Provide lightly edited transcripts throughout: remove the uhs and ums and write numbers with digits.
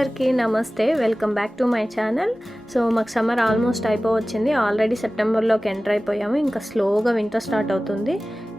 అందరికీ నమస్తే, welcome back to my channel. So మాకు సమ్మర్ ఆల్మోస్ట్ అయిపోవచ్చింది. ఆల్రెడీ సెప్టెంబర్లోకి ఎంటర్ అయిపోయాము. ఇంకా స్లోగా వింటర్ స్టార్ట్ అవుతుంది.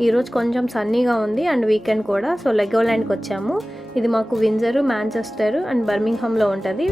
ఈరోజు కొంచెం సన్నీగా ఉంది అండ్ వీకెండ్ కూడా. సో లెగోల్యాండ్కి వచ్చాము. ఇది మాకు వింజర్, మాంచెస్టర్ అండ్ బర్మింగ్హామ్లో ఉంటుంది.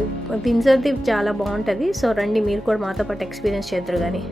వింజర్ది చాలా బాగుంటుంది. సో రండి, మీరు కూడా మాతో పాటు ఎక్స్పీరియన్స్ చేద్దరు కానీ.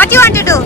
What do you want to do?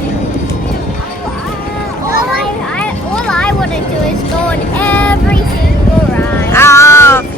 All I want to do is go on every single ride.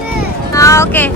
Okay.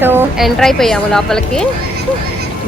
So enter అయిపోయాము లోపలికి.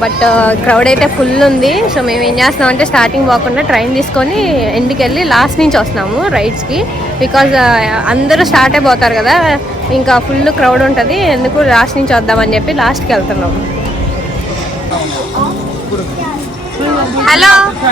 బట్ క్రౌడ్ అయితే ఫుల్ ఉంది. సో మేము ఏం చేస్తున్నాం అంటే స్టార్టింగ్ పోకుండా ట్రైన్ తీసుకొని ఇంటికి వెళ్ళి లాస్ట్ నుంచి వస్తున్నాము రైడ్స్కి. బికాజ్ అందరూ స్టార్ట్ అయిపోతారు కదా, ఇంకా ఫుల్ క్రౌడ్ ఉంటుంది. ఎందుకు లాస్ట్ నుంచి వద్దామని చెప్పి లాస్ట్కి వెళ్తున్నాము.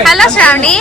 హలో శ్రావణి.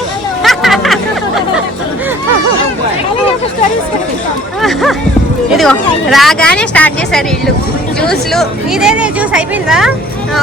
ఇదిగో రాగానే స్టార్ట్ చేశారు ఇల్లు జ్యూస్లు. ఇదేదే జ్యూస్ అయిపోయిందా?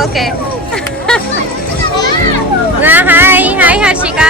ఓకే. హాయ్ హాయ్ హర్షిక,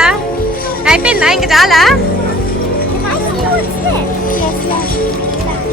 అయిపోయిందా? ఇంకా చాలా?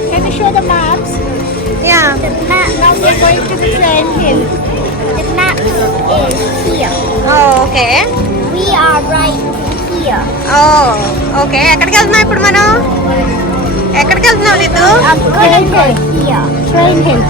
Can you show the maps? Yeah. The map. Now we're going to the train hill. The map is here. Oh, okay. We are right here. Oh, okay. ఎక్కడికి వెళ్తున్నాం ఇప్పుడు మనం? ఎక్కడికి వెళ్తున్నాం నీకు? I'm going to here. Train hill.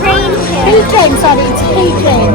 Train hill. Hill train, sorry, it's hill train.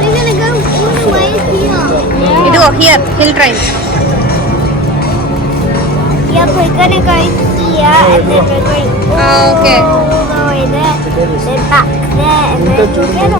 We're gonna go all the way here. ఇదిగో here hill train. Yep, we're gonna go here and then we're going Okay. all the way there, then back there and then together.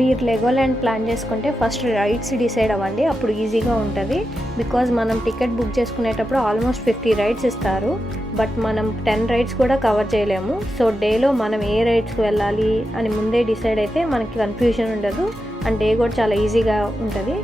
మీరు లెగోల్యాండ్ ప్లాన్ చేసుకుంటే first rides decide అవ్వండి, అప్పుడు ఈజీగా ఉంటుంది. బికాజ్ మనం ticket book చేసుకునేటప్పుడు ఆల్మోస్ట్ 50 రైడ్స్ ఇస్తారు. బట్ మనం 10 రైడ్స్ కూడా కవర్ చేయలేము. సో డేలో మనం ఏ రైడ్స్కి వెళ్ళాలి అని ముందే డిసైడ్ అయితే మనకి కన్ఫ్యూజన్ ఉండదు అండ్ డే కూడా చాలా ఈజీగా ఉంటుంది.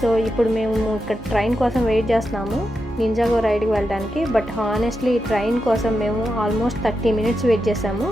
సో ఇప్పుడు మేము ఇక్కడ ట్రైన్ కోసం వెయిట్ చేస్తున్నాము నింజాగో రైడ్కి వెళ్ళడానికి. బట్ హానెస్ట్లీ ఈ ట్రైన్ కోసం మేము ఆల్మోస్ట్ 30 మినిట్స్ వెయిట్ చేసాము.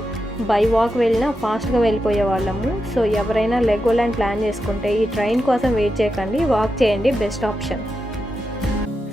బై వాక్ వెళ్ళినా ఫాస్ట్గా వెళ్ళిపోయే వాళ్ళము. సో ఎవరైనా లెగోల్యాండ్ ప్లాన్ చేసుకుంటే ఈ ట్రైన్ కోసం వెయిట్ చేయకండి, వాక్ చేయండి, బెస్ట్ ఆప్షన్.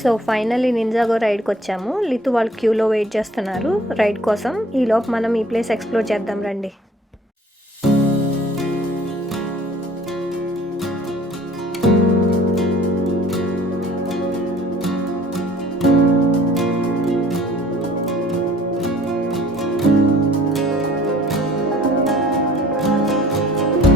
సో ఫైనల్లీ నింజాగో రైడ్కి వచ్చాము. లితు వాళ్ళు క్యూలో వెయిట్ చేస్తున్నారు రైడ్ కోసం. ఈలోపు మనం ఈ ప్లేస్ ఎక్స్ప్లోర్ చేద్దాం రండి.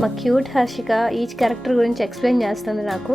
మా క్యూట్ హర్షిక ఈచ్ క్యారెక్టర్ గురించి ఎక్స్ప్లెయిన్ చేస్తుంది నాకు.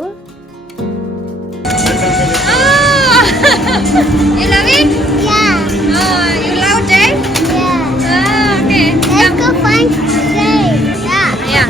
You love it? Yeah. Oh, you love Jay? Yeah. Okay. Let's go find Jay. Yeah. Yeah.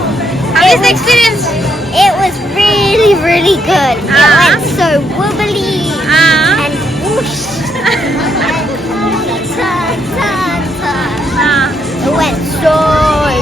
How is the experience? It was really, really good. It Uh-huh. went so wobbly and whoosh. and turn. It went so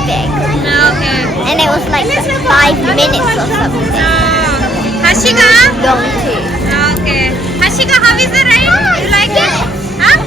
big. Okay. And it was like 5 minutes or something. Hashika? Long too. Okay. Hashika, how is the ride? You like it? Huh?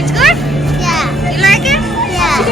It's good? Yeah. You like it? Yeah.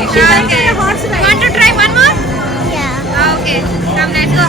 Okay. Want to try one more? Yeah. Okay. Come, let's go.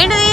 ఏంటిది?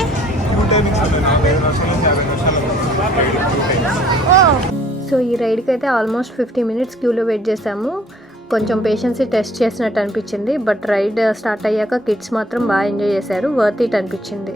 సో ఈ రైడ్కి అయితే ఆల్మోస్ట్ 50 minutes క్యూలో wait చేసాము. కొంచెం పేషెన్సీ టెస్ట్ చేసినట్టు అనిపించింది. బట్ రైడ్ స్టార్ట్ అయ్యాక కిడ్స్ మాత్రం బాగా ఎంజాయ్ చేశారు. వర్త్ ఇట్ అనిపించింది.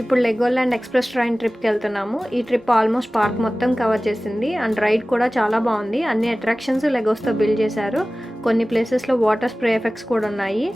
ఇప్పుడు లెగోల్యాండ్ ఎక్స్ప్రెస్ ట్రైన్ ట్రిప్కి వెళ్తున్నాము. ఈ ట్రిప్ ఆల్మోస్ట్ పార్క్ మొత్తం కవర్ చేసింది. అండ్ రైడ్ కూడా చాలా బాగుంది. అన్ని అట్రాక్షన్స్ లెగోస్తో బిల్డ్ చేశారు. కొన్ని ప్లేసెస్లో వాటర్ స్ప్రే ఎఫెక్ట్స్ కూడా ఉన్నాయి.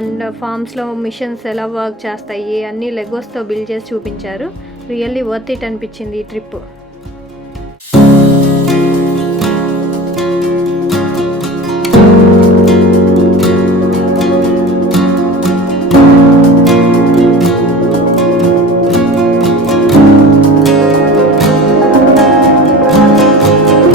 అండ్ ఫార్మ్స్లో మిషన్స్ ఎలా వర్క్ చేస్తాయి అన్నీ లెగోస్తో బిల్డ్ చేసి చూపించారు. రియల్లీ వర్త్ ఇట్ అనిపించింది ఈ ట్రిప్.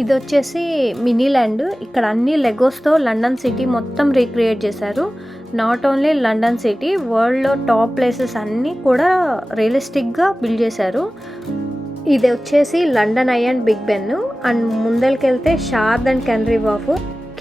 ఇది వచ్చేసి మినీ ల్యాండ్. ఇక్కడ అన్ని లెగోస్తో లండన్ సిటీ మొత్తం రీక్రియేట్ చేశారు. నాట్ ఓన్లీ లండన్ సిటీ, వరల్డ్లో టాప్ ప్లేసెస్ అన్నీ కూడా రియలిస్టిక్గా బిల్డ్ చేశారు. ఇది వచ్చేసి London Eye and Big Ben. And ముందరికెళ్తే Shard and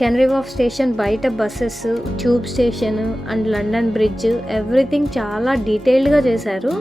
Canary Wharf station బయట buses, tube station and London Bridge, everything చాలా డీటెయిల్డ్గా చేశారు.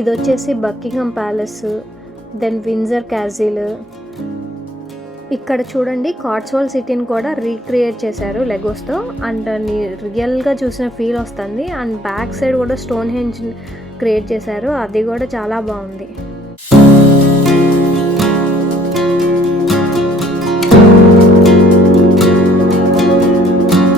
ఇది వచ్చేసి Buckingham Palace, then Windsor Castle, ఇక్కడ చూడండి కార్ట్స్వాల్ సిటీని కూడా రీక్రియేట్ చేశారు లెగోస్తో అండ్ రియల్గా చూసిన ఫీల్ వస్తుంది. అండ్ బ్యాక్ సైడ్ కూడా స్టోన్ హెంజ్ క్రియేట్ చేశారు, అది కూడా చాలా బాగుంది.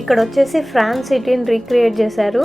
ఇక్కడ వచ్చేసి ఫ్రాన్స్ సిటీని రీక్రియేట్ చేశారు.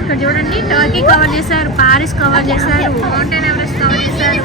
ఇక్కడ చూడండి టర్కీ కవర్ చేశారు, పారిస్ కవర్ చేశారు, మౌంటైన్ ఎవరెస్ట్ కవర్ చేశారు.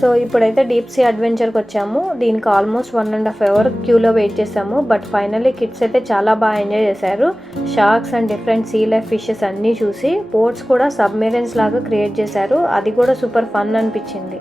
సో ఇప్పుడైతే డీప్ సీ అడ్వెంచర్కి వచ్చాము. దీనికి ఆల్మోస్ట్ 1.5 hours క్యూలో వెయిట్ చేసాము. బట్ ఫైనల్లీ కిడ్స్ అయితే చాలా బాగా ఎంజాయ్ చేశారు. Sharks and different sea life fishes అన్నీ చూసి బోట్స్ కూడా సబ్మెరైన్స్ లాగా క్రియేట్ చేశారు, అది కూడా సూపర్ ఫన్ అనిపించింది.